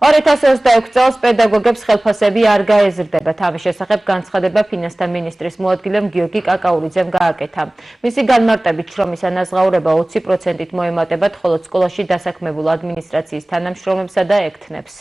2026 წელს პედაგოგებს ხელფასები არ გაეზრდებათ. ამის შესახებ განცხადება ფინანსთა მინისტრის მოადგილემ გიორგი კაკაურიძემ გააკეთა. მისი განმარტებით შრომის ანაზღაურება 20%-ით მოემატებათ, ხოლო სკოლაში დასაქმებულ ადმინისტრაციის თანამშრომლებსა და ექთნებს.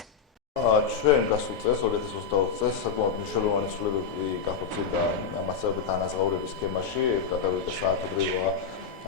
ჩვენ გასულ წელს 2022 წელს საკმაოდ მნიშვნელოვანი ცვლილებები განხორციელდა მასწავლებელთა ანაზღაურების სქემაში, გადავიდა საათობრივ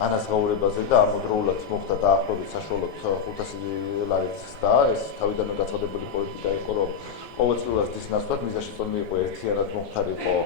ანაზღაურებაზე და ამავდროულად მოხდა დაახლოებით საშუალოდ 500 ლარიც და ეს თავიდანვე გაცხადებული პოლიტიკა იყო, რომ ყოველწლიურად ზრდის ნაცვლად მიზანშეწონილი იყო ერთიანად მომხდარიყო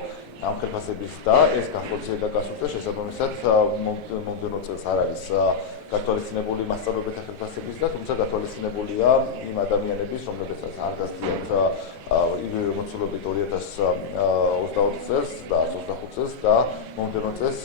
ამ ხელფასების და ეს განხორციელდა გასულ წელს შესაბამისად მომდევნო წელს არ არის გათვალისწინებული მასწავლებელთა ხელფასების და თუმცა გათვალისწინებულია იმ ადამიანების, რომლებსაც არ გასდიათ იგივე მოცულობით 2022 წელს და 2025 წელს და მომდევნო წელს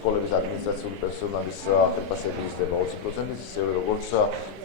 სკოლების ადმინისტრაციული პერსონალის ხელფასები იზრდება 20%-ით, ისევე როგორც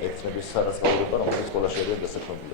ექთნების ანაზღაურება, რომელიც სკოლაში არიან დასაქმებულები.